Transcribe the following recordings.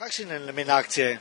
Kakšen je namen akcije?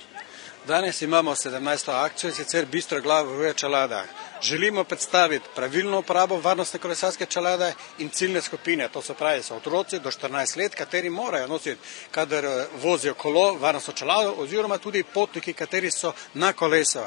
Danes imamo 17. akcijo, sicer Bistra glava varuje čelada. Želimo predstaviti pravilno uporabo varnostne kolesarske čelade in ciljne skupine. To se pravi, so otroci do 14 let, kateri morajo nositi, kadar vozijo kolo, varnostno čelado, oziroma tudi potniki, kateri so na kolesu.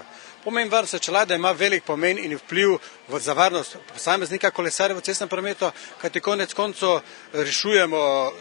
Pomen varnostne čelade ima velik pomen in vpliv za varnost posameznika kolesarja v cestnem prometu, kajti konec koncev rešujemo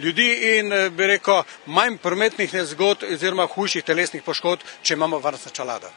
ljudi in bi rekel manj prometnih nezgod oziroma hujših telesnih poškodb, če imamo varnostno čelado.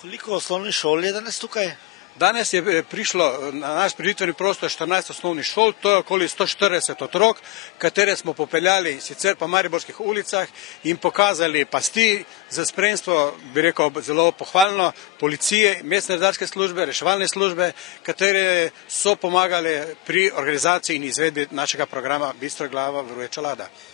Koliko osnovnih šol je danes tukaj? Danes je prišlo na naš prireditveni prostor 14 osnovnih šol, to je okoli 140 otrok, katere smo popeljali sicer po mariborskih ulicah in pokazali pasti za spremstvo, bi rekel zelo pohvalno, policije, mestne redarske službe, reševalne službe, katere so pomagali pri organizaciji in izvedbi našega programa Bistra glava varuje čelada.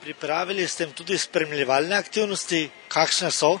Pripravili ste tudi spremljevalne aktivnosti, kakšne so?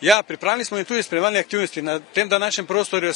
Ja, pripravili smo in tudi spremljevalne aktivnosti. Na tem današnjem prostorju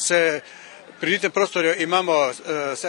prireditvenem prostorju imamo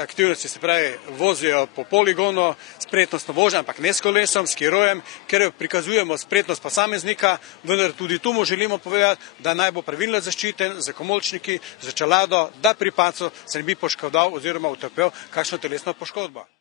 aktivnosti, se pravi, vozijo po poligonu, spretnostno vožnjo, ampak ne s kolesom, s skirojem, ker prikazujemo spretnost posameznika, vendar tudi tu mu želimo povedati, da naj bo pravilno zaščiten z komolčniki, z čelado, da pri padcu se ne bi poškodoval oziroma utrpel kakšno telesno poškodbo.